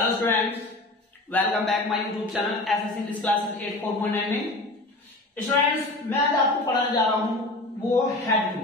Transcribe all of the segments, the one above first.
Hello students, welcome back my YouTube channel SS English classes 84.9 में। Students, मैं आज आपको पढ़ाने जा रहा हूं वो हैड टू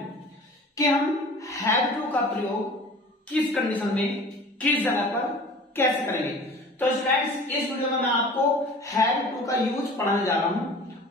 कि हम हैड टू का प्रयोग किस कंडीशन में किस जगह पर कैसे करेंगे। तो स्टूडेंट्स, इस वीडियो में मैं आपको हैड टू का यूज पढ़ाने जा रहा हूं।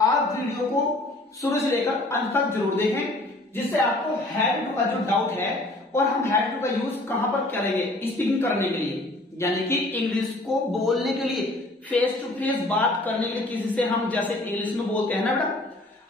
आप वीडियो को शुरू से लेकर अंत तक जरूर देखें, जिससे आपको हैड टू का जो डाउट है और हम हैड टू का यूज कहां पर करेंगे स्पीकिंग करने के लिए, यानी कि इंग्लिश को बोलने के लिए, फेस टू फेस बात करने के लिए किसी से हम जैसे इंग्लिश में बोलते हैं ना बेटा,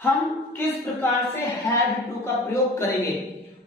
हम किस प्रकार से हैड टू का प्रयोग करेंगे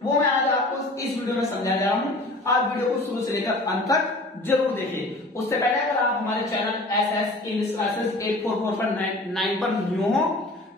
वो मैं आज आपको इस वीडियो में समझाने जा रहा हूं। आप वीडियो को शुरू से लेकर अंत तक जरूर देखिए। उससे पहले अगर आप हमारे चैनल एसएस इंग्लिश क्लासेस 84.9 पर न्यू हो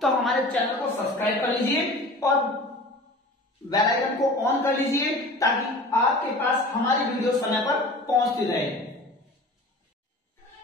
तो हमारे चैनल को सब्सक्राइब कर लीजिए और बेल आइकन को ऑन कर लीजिए ताकि आपके पास हमारी वीडियो समय पर पहुंचती रहे।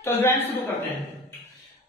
तो स्टूडेंट्स, शुरू करते हैं।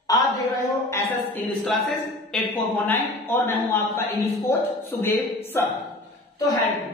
आप देख रहे हो एसएस इंग्लिश क्लासेस 84.9 और मैं हूं आपका इंग्लिश कोच सुदेव सर। तो हैड टू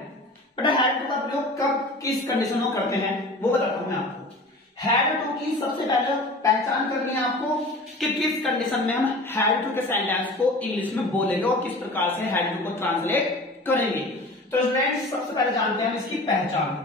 बेटा, हैड टू का प्रयोग कब किस कंडीशन में करते हैं वो बताता हूं मैं आपको। हैड टू की सबसे पहले पहचान करनी है आपको कि किस कंडीशन में हम हैड टू के सेंटेंस को इंग्लिश में बोलेंगे और किस प्रकार से हैड टू को ट्रांसलेट करेंगे। तो स्टूडेंट्स, सबसे पहले जानते हैं इसकी पहचान।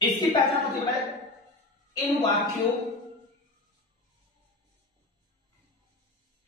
इसकी पहचान होती है इन वाक्यों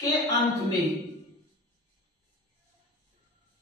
के अंत में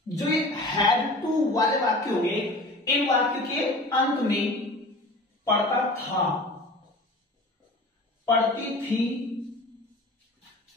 जो हैड टू वाले वाक्य होंगे, इन वाक्यों के अंत में पढ़ता था, पढ़ती थी,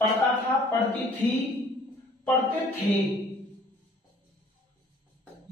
पढ़ता था, पढ़ती थी, पढ़ते थे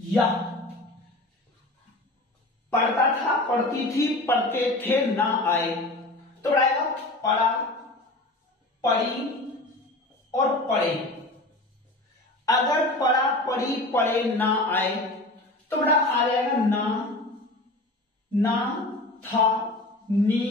या पढ़ता था, पढ़ती थी, पढ़ते थे ना आए तो आएगा पढ़ा, पढ़ी और पढ़े। अगर पढ़ा, पढ़ी, पढ़े ना आए तो बेटा आ जाएगा ना, ना, था, नी,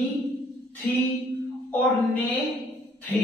थी और ने, थे।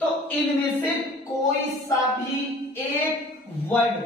तो इनमें से कोई सा भी एक वर्ड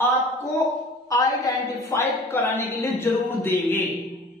आपको आइडेंटिफाई कराने के लिए जरूर देंगे,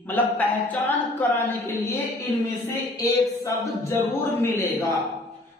मतलब पहचान कराने के लिए इनमें से एक शब्द जरूर मिलेगा।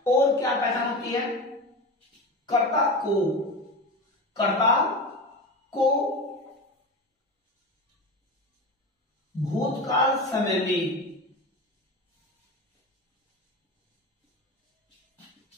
और क्या पहचान होती है? कर्ता को, कर्ता को भूतकाल समय में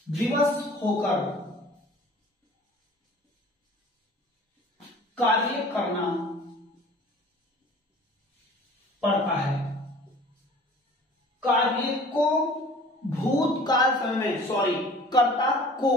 विवश होकर कार्य करना पड़ता है। कार्य को भूतकाल समय में, सॉरी, कर्ता को,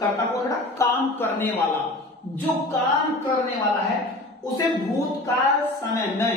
कर्ता को बेटा काम करने वाला, जो काम करने वाला है उसे भूतकाल समय में,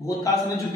भूतकाल समय जो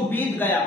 बीत गया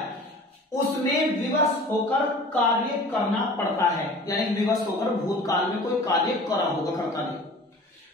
उसमें विवश होकर कार्य करना पड़ता है, यानी विवश होकर भूतकाल में कोई कार्य करा होगा कर्ता ने।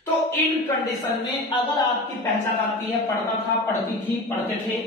तो इन कंडीशन में अगर आपकी पहचान आती है पढ़ता था, पढ़ती थी, पढ़ते थे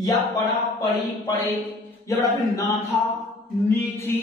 या पढ़ा, पढ़ी, पढ़े या फिर ना था, नी थी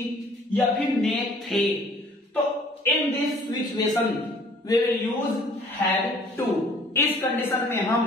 या फिर ने थे, तो in this situation we will use had to. इस कंडीशन में हम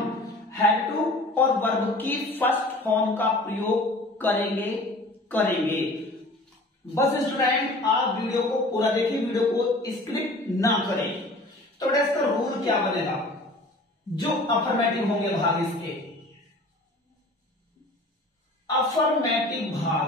हैड टू और वर्ब की फर्स्ट फॉर्म का प्रयोग करेंगे। बस स्टूडेंट, आप वीडियो को पूरा देखिए, वीडियो को स्किप ना करें। तो बेटा इसका रूल क्या बनेगा? जो अफर्मेटिव होंगे भाग, इसके अफर्मेटिव भाग,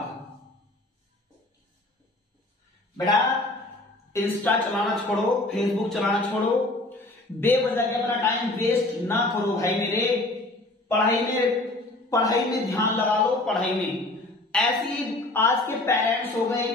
बेटा इंस्टा चलाना छोड़ो, फेसबुक चलाना छोड़ो, बेवजह के अपना टाइम वेस्ट ना करो भाई मेरे, पढ़ाई में ध्यान लगा लो, पढ़ाई में। ऐसी आज के पेरेंट्स हो गए,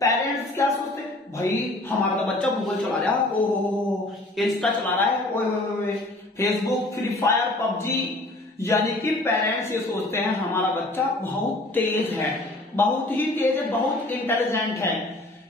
पेरेंट्स क्या सोचते हैं, भाई हमारा तो बच्चा गूगल चला रहा है, ओहो इंस्टा चला रहा है, ओए फेसबुक, फ्री फायर, पबजी, यानी कि पेरेंट्स ये सोचते हैं हमारा बच्चा बहुत तेज है, बहुत ही तेज है, बहुत इंटेलिजेंट है।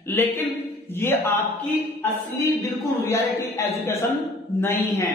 लेकिन ये आपकी असली बिल्कुल रियलिटी एजुकेशन नहीं है।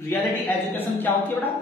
रियलिटी एजुकेशन क्या होती है बेटा?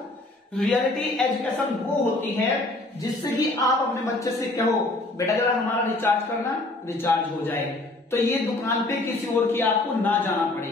रियलिटी एजुकेशन वो होती है जिससे कि आप अपने बच्चे से कहो बेटा जरा हमारा रिचार्ज करना, रिचार्ज हो जाए, तो ये दुकान पे किसी और की आपको ना जाना पड़े।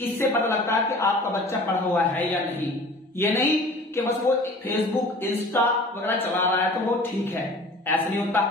इससे पता लगता है कि आपका बच्चा पढ़ा हुआ है या नहीं। ये नहीं कि बस वो फेसबुक इंस्टा वगैरह चला रहा है तो वो ठीक है, ऐसा नहीं होता।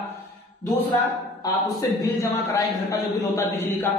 दूसरा, आप उससे बिल जमा कराए, घर का जो बिल होता है बिजली का,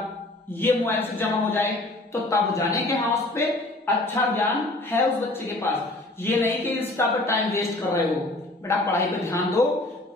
ये मोबाइल से जमा हो जाए तो तब जाने के हाँ उस पर अच्छा ज्ञान है उस बच्चे के पास। ये नहीं कि इंस्टा पर टाइम वेस्ट कर रहे हो। बेटा पढ़ाई पे ध्यान दो,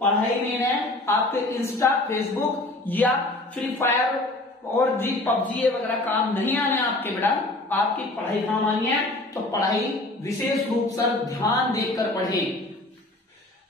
पढ़ाई में है आपके इंस्टा फेसबुक या फ्री फायर और जी पबजी वगैरह काम नहीं आने आपके। बेटा आपकी पढ़ाई काम आनी है तो पढ़ाई विशेष रूप से ध्यान देकर पढ़े।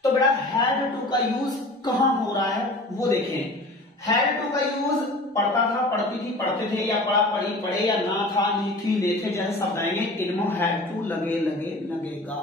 तो बेटा हैड टू का यूज कहां हो रहा है वो देखें। हैड टू का यूज पढ़ता था, पढ़ती थी, पढ़ते थे, या पढ़ा, पढ़ी, पढ़े, या ना था, नी थी, ने थे, जैसे शब्द आएंगे इनमें हैड टू लगे, लगे, लगेगा।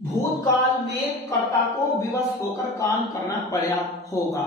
भूतकाल में कर्ता को विवश होकर काम करना पड़ा होगा।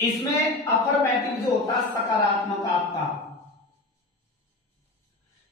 इसमें अफर्मेटिव जो होता है सकारात्मक, आपका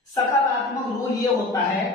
सकारात्मक रूल ये होता है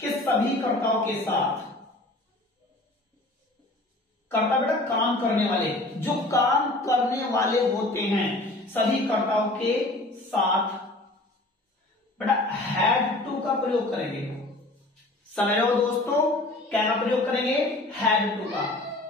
कि सभी कर्ताओं के साथ, कर्ता बेटा काम करने वाले, जो काम करने वाले होते हैं सभी कर्ताओं के साथ बेटा हैड टू का प्रयोग करेंगे। समझ रहे हो दोस्तों, क्या का प्रयोग करेंगे? हैड टू का।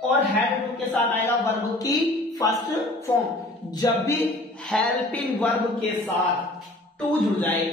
और हैड टू के साथ आएगा वर्ब की फर्स्ट फॉर्म। जब भी हेल्पिंग वर्ब के साथ टू जुड़ जाए,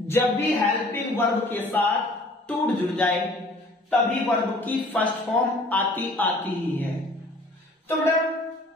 जब भी हेल्पिंग वर्ब के साथ टू जुड़ जाए तभी वर्ब की फर्स्ट फॉर्म आती ही है। तो बेटा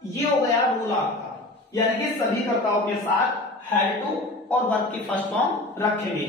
ये हो गया रूल आपका, यानी कि सभी कर्ताओं के साथ हैड टू और वर्ब की फर्स्ट फॉर्म रखेंगे।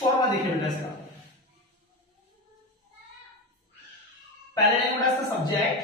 फॉर्मूला देखिए बेटा इसका। पहले नहीं बेटा इसका सब्जेक्ट,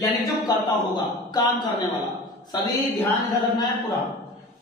यानी जो कर्ता होगा काम करने वाला, सभी ध्यान इधर रखना है पूरा।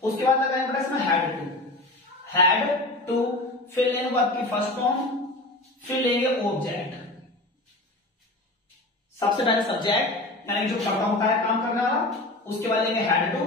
उसके बाद लगाएंगे बेटा इसमें हैड टू। हैड टू फिर लेंगे वर्ब की फर्स्ट फॉर्म, फिर लेंगे ऑब्जेक्ट। सबसे पहले सब्जेक्ट यानी जो कर्ता होता है काम करने वाला, उसके बाद लेंगे हैड टू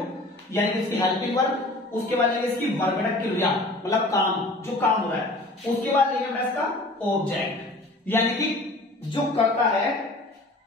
यानी कि इसकी हेल्पिंग वर्ब, उसके बाद लेंगे इसकी वर्ब बेटा क्रिया मतलब काम, जो काम हो रहा है, उसके बाद लेंगे बेटा इसका ऑब्जेक्ट यानी कि जो करता है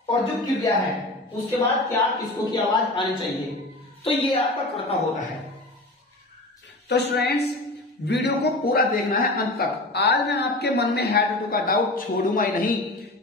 और जो क्रिया है, उसके बाद क्या किसको की आवाज आनी चाहिए। तो ये आपका कर्ता होता है। तो स्टूडेंट्स वीडियो को पूरा देखना है अंत तक। आज मैं आपके मन में हैड टू का डाउट छोड़ूंगा ही नहीं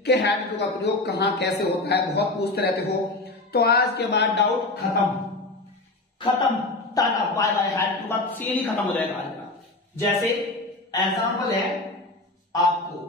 कि हैड टू का प्रयोग कहां कैसे होता है, बहुत पूछते रहते हो। तो आज के बाद डाउट खत्म, tata bye bye, had to का सीन ही खत्म हो जाएगा आज का। जैसे एग्जांपल है, आपको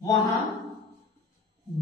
वहां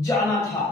जाना था,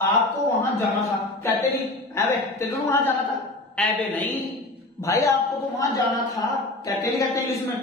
आपको वहां जाना था, कहते नहीं अबे तेरे को वहां जाना था, अबे नहीं भाई आपको तो वहां जाना था, कहते नहीं कहते इंग्लिश में,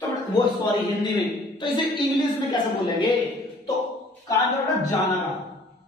तो वो सॉरी हिंदी में, तो इसे इंग्लिश में कैसे बोलेंगे? तो कहां जाना? जाना,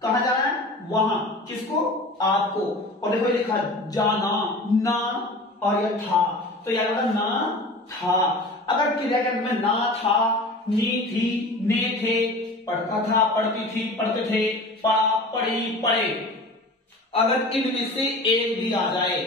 कहां जाना है? वहां, किसको? आपको। और देखो लिखा जाना, ना और यह था, तो यार बेटा ना था। अगर क्रिया के अंत में ना था, नी थी, ने थे, पढ़ता था, पढ़ती थी, पढ़ते थे, पढ़ा, पढ़ी, पढ़े, अगर इनमें से एक भी आ जाए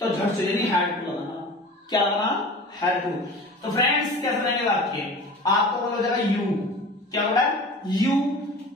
तो झट से नहीं हैड टू लगाना। क्या लगाना? Had to. तो फ्रेंड्स कैसे रहेंगे बात की, आपको बोला जाएगा यू, क्या बोला? यू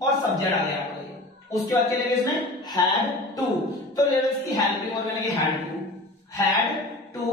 और सब्जेक्ट आ गया आपका। उसके बाद क्या लेंगे इसमें? Had to. तो लेंगे इसकी हेल्पिंग वर्ब लेंगे हैड टू, हैड टू।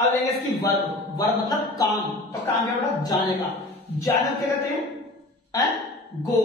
अब लेंगे इसकी वर्ब, वर्ब मतलब काम, तो काम क्या बोला? जाने का। जाने क्या कहते हैं? गो।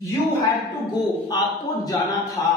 यू हैड टू गो, आपको जाना था,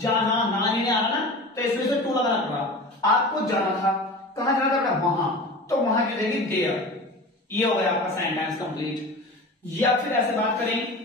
जाना ना नहीं आ रहा ना, तो इसमें से टू लगाना पड़ा। आपको जाना था, कहां जाना था? वहां, तो वहां की देगी देयर। ये हो गया आपका सेंटेंस कंप्लीट। या फिर ऐसे बात करें,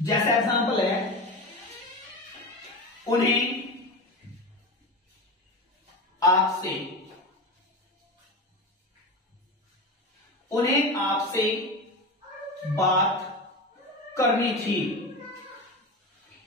जैसे एग्जांपल है, उन्हें आपसे, उन्हें आपसे बात करनी थी,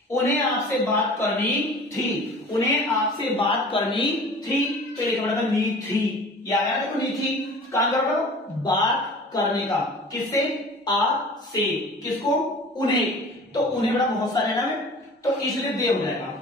उन्हें आपसे बात करनी थी, उन्हें आपसे बात करनी थी, तो लिखा पड़ा था नी थी, या आया देखो नी थी, कहां कर रहा? बात करने का, किससे? आप से, किसको? उन्हें। तो उन्हें बड़ा बहुत सारे ना में, तो इसलिए दे हो जाएगा,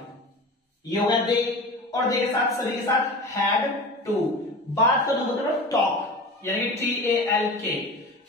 ये हो गया दे। और दे के साथ सभी के साथ हैड टू, बात करना होता है टॉक, यानी TALK,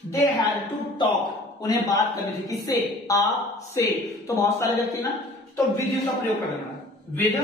they had to talk, उन्हें बात करनी थी, किससे? आप से। तो बहुत सारे व्यक्ति ना, तो विद यू का प्रयोग कर देना, विद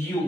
यू,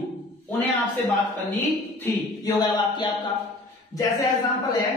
उन्हें आपसे बात करनी थी, ये हो गया वाक्य आपका। जैसे एग्जांपल है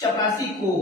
चपरासी को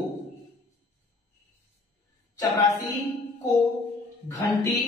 घंटी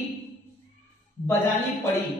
बजानी पड़ी।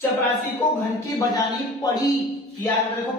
चपरासी को घंटी बजानी पड़ी, याद देखो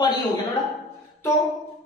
पड़ी हो गया थोड़ा। तो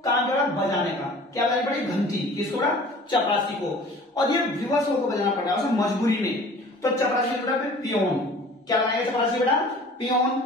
काम क्या बजाने का, क्या बजानी पड़ी? घंटी। किसको? चपरासी को। और ये विवश को बजाना पड़ रहा है मजबूरी में। तो चपरासी बेटा पियोन, क्या बनाएगा चपरासी बेटा? पियोन।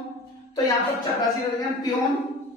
तो यहां पर चपरासी का पियोन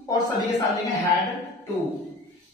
और सभी के साथ लेंगे had to.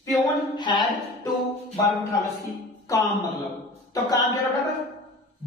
Peon had to, बार उठा लो इसकी, काम मतलब। तो काम क्या बेटा?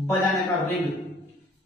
बजाने का, रिंग।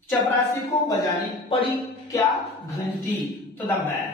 चपरासी को बजानी पड़ी क्या? घंटी। तो the bell.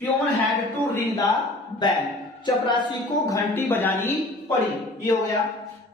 Peon had to ring the bell. चपरासी को घंटी बजानी पड़ी, ये हो गया।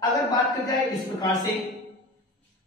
अगर बात कर जाए इस प्रकार से,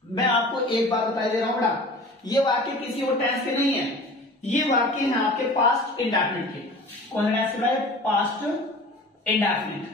मैं आपको एक बात बता दे रहा हूं बेटा, ये वाक्य किसी और टेंस के नहीं है, ये वाक्य है आपके पास्ट इंडेफिनिट के। कौन सा टेंस है? Past indefinite.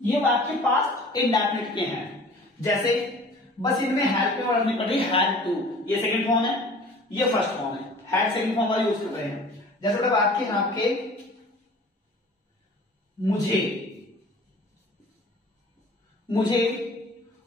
ये वाक्य पास्ट इंडेफिनिट के हैं। जैसे बस इनमें हैड पे रखनी पड़ रही, हैड टू। ये सेकंड फॉर्म है, ये फर्स्ट फॉर्म है, हैड सेकंड फॉर्म वाला यूज कर रहे हैं। जैसे बेटा वाक्य है आपके मुझे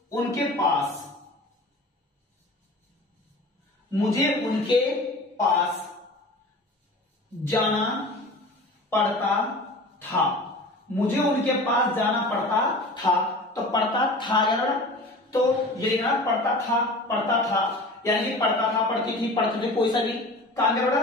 उनके पास जाना पड़ता था। मुझे उनके पास जाना पड़ता था। तो पड़ता था यार, तो ये लिखना पड़ता था, यानी कि पढ़ता था, पढ़ती थी, पढ़ते थे, कोई सा भी काम है बेटा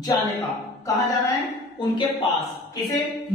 जाने का। कहां जाना है? उनके पास। किसे?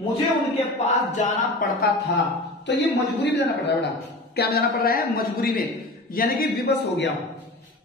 मुझे उनके पास जाना पड़ता था। तो ये मजबूरी में जाना पड़ रहा है बेटा। क्या जाना पड़ रहा है? मजबूरी में, यानी कि विवश हो गया।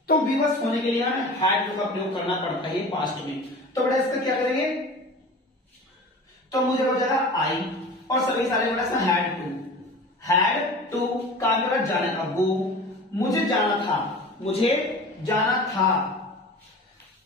तो विवश होने के लिए हमें हैड का प्रयोग करना पड़ता है पास्ट में। तो बेटा इसका क्या करेंगे? तो मुझे हो जाएगा आई और सभी सारे बेटा से हैड टू का बेटा जाने का, गो। मुझे जाना था।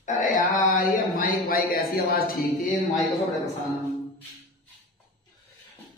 अरे यार ये माइक ऐसी आवाज ठीक थी, माइक को बड़े परेशान है।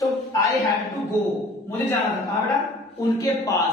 तो आई हैड टू गो, मुझे जाना था। कहां बेटा? उनके पास।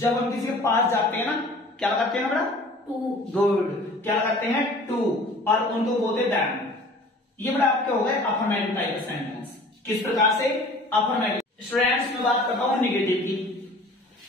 जब हम किसी के पास जाते हैं ना, क्या लगाते हैं बेटा? टू। गुड। क्या लगाते हैं? टू। और उनको बोलते दैम। ये बेटा आपके हो गए अफर्मेटिव टाइप ऑफ सेंटेंस। किस प्रकार से? अफर्मेटिव। स्टूडेंट्स में बात करता हूं निगेटिव की,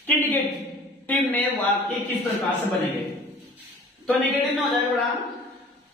कि निगेटिव में वाक्य किस प्रकार से बनेंगे। तो निगेटिव में हो जाएगा बेटा,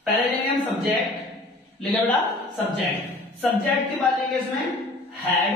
पहले लेंगे हम सब्जेक्ट, लेंगे बेटा सब्जेक्ट। सब्जेक्ट के बाद लेंगे इसमें हैड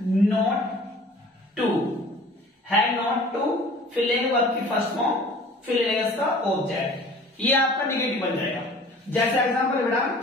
नॉट टू, फिर लेंगे वर्ब की फर्स्ट फॉर्म, फिर लेंगे इसका ऑब्जेक्ट। ये आपका निगेटिव बन जाएगा। जैसे एग्जांपल बेटा,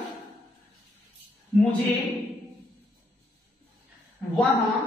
मुझे वहां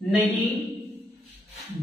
नहीं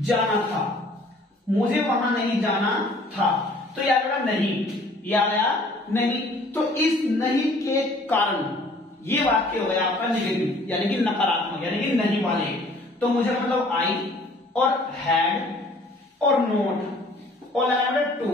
जाना था। मुझे वहां नहीं जाना था। तो याद बेटा नहीं, याद आया नहीं। तो इस नहीं के कारण ये वाक्य हो गया आपका निगेटिव, यानी कि नकारात्मक, यानी कि नहीं वाले। तो मुझे मतलब आई और हैड और नोट और लगा टू,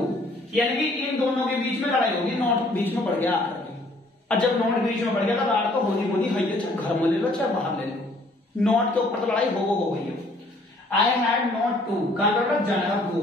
यानी कि इन दोनों के बीच में लड़ाई होगी। नोट बीच में पड़ गया आकर के, और जब नोट बीच में पड़ गया तो रात तो होनी है, चाहे घर में ले लो चाहे बाहर ले लो, नोट के ऊपर तो लड़ाई हो गई है। आई हैड नॉट टू, कहां जाना गो,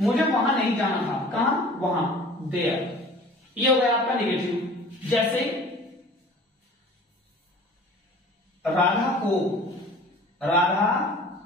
मुझे वहां नहीं जाना था। कहां? वहां, देयर। ये हो गया आपका निगेटिव। जैसे राधा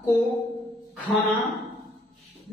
को खाना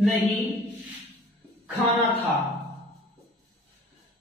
नहीं खाना था।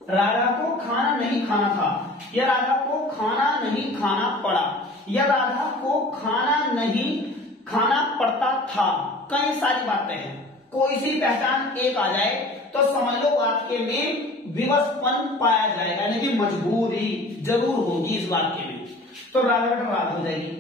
राधा को खाना नहीं खाना था, या राधा को खाना नहीं खाना पड़ा, या राधा को खाना नहीं खाना पड़ता था। कई सारी बातें हैं, कोई सी पहचान एक आ जाए तो समझ लो वाक्य में विवशपन पाया जाएगा, यानी कि मजबूरी जरूर होगी इस वाक्य में। तो राधा बेटा राधा हो जाएगी।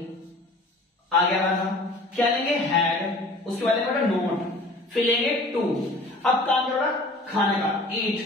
आ गया राधा, क्या लेंगे? हैड, उसके बाद लेंगे नोट, फिर लेंगे टू। अब काम क्या खाने का, ईट।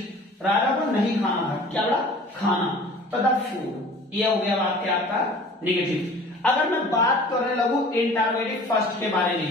राधा को नहीं खाना था, क्या बड़ा? खाना। तो द फूड। ये हो गया वाक्य आपका निगेटिव। अगर मैं बात करने लगूं इंटरवेटिव फर्स्ट के बारे में,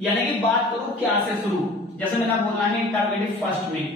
यानी कि बात करूं क्या से शुरू, जैसे मैंने बोलना है इंटरवेटिव फर्स्ट में,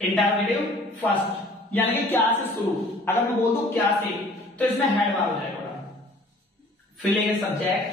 इंटरवेटिव फर्स्ट यानी कि क्या से शुरू। अगर मैं बोल दूं क्या से, तो इसमें हेड बार हो जाएगा, फिर लेंगे सब्जेक्ट,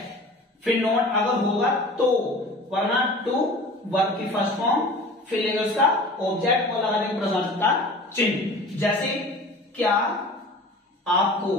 फिर नोट अगर होगा तो, वरना टू वर्ब की फर्स्ट फॉर्म, फिर लेंगे उसका ऑब्जेक्ट और लगा देंगे प्रश्नार्थक का चिन्ह। जैसे क्या आपको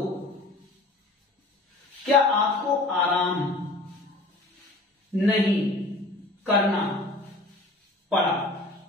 आराम नहीं करना पड़ा,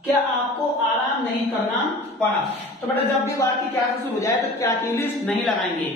क्या आपको आराम नहीं करना पड़ा। तो बेटा जब भी वाक्य क्या से शुरू हो जाए तो क्या की इंग्लिश नहीं लगाएंगे।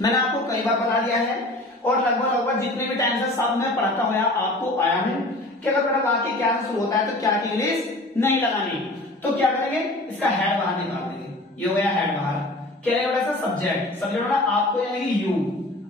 मैंने आपको कई बार बता दिया है और लगभग जितने भी टाइम से सब में पढ़ाता हुआ आपको आया हूं कि अगर बेटा वाक्य क्या से शुरू होता है तो क्या की इंग्लिश नहीं लगानी। तो क्या करेंगे, इसका हेड बाहर निकाल देंगे, ये हो गया हेड बाहर। क्या है बेटा सब्जेक्ट, सब्जेक्ट बेटा आपको यानी कि यू।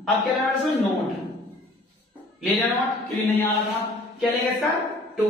अब क्या लेना इसमें नोट, ले जाना नोट के लिए नहीं आ रहा, क्या लेंगे इसका टू।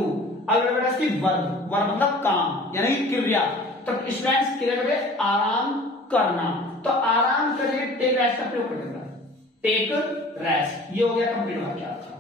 अब बेटा इसकी वर्ब, वर्ब मतलब काम यानी कि क्रिया। तो स्टूडेंट्स क्रिया करेंगे आराम करना, तो आराम करेंगे टेक रेस्ट का प्रयोग करेंगे, टेक रेस्ट। ये हो गया कंप्लीट वाक्य आपका।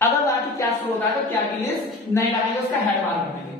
अगर वाक्य क्या शुरू होता है तो क्या की इंग्लिश नहीं लगाएंगे, उसका हेड बाहर कर देंगे।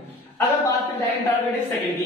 अगर बात करें इंटरोगेटिव सेकंड की,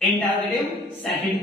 इंटरोगेटिव सेकंड,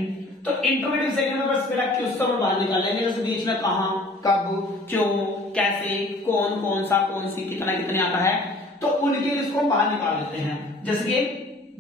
तो इंटरोगेटिव सेकंड में बस पहला क्यों सब बाहर निकाल लेंगे, जैसे बीच में कहां, कब, क्यों, कैसे, कौन, कौन सा, कौन सी, कितना, कितने आता है, तो उनके इसको बाहर निकाल देते हैं। जैसे कि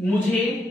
मुझे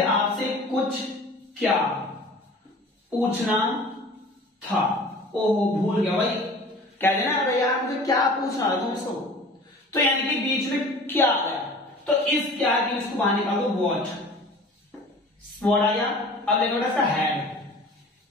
आपसे कुछ क्या पूछना था। ओहो भूल गया भाई, कह देना अरे यार मुझे क्या पूछना था तुमसे, तो यानी कि बीच में क्या आया, तो इस क्या की इसको बाहर निकालो, वॉट आया। अब लेंगे इसका हेड,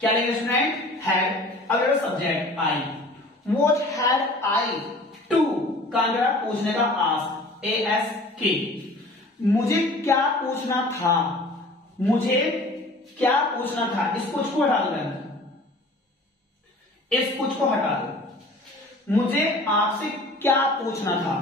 क्या लेंगे स्टूडेंट, हेड। अब लेंगे subject I, what had I to, काम करा पूछने का आस्क, ASK। मुझे क्या पूछना था, मुझे क्या पूछना था, इस कुछ को हटा दो, इस कुछ को हटा दो, मुझे आपसे क्या पूछना था।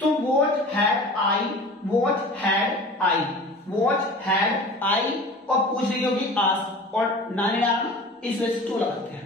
तो what had I, what had I, what had आई, और पूछने की होगी आस्क, और नानी डालना इस वजह से टू लगाते हैं।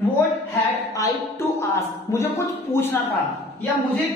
What had I to ask, मुझे कुछ पूछना था या मुझे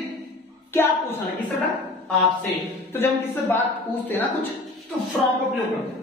क्या पूछना था, किससे बेटा, आपसे। तो जब हम किससे बात पूछते हैं ना कुछ, तो फ्रॉम का प्रयोग करते हैं,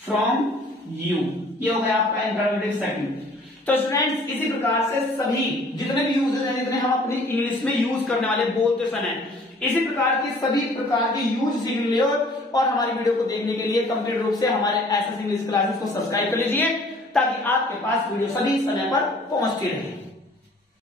फ्रॉम यू। ये हो गया आपका इंटरोगेटिव सेकंड। तो स्टूडेंट्स इसी प्रकार से सभी जितने भी यूजेस हैं, जितने हम अपनी इंग्लिश में यूज करने वाले बोलते समय, इसी प्रकार की सभी प्रकार के यूज सीखने के लिए और हमारी वीडियो को देखने के लिए कंप्लीट रूप से हमारे एसएस इंग्लिश क्लासेस को सब्सक्राइब कर लीजिए, ताकि आपके पास वीडियो सभी समय पर पहुंचती रहे।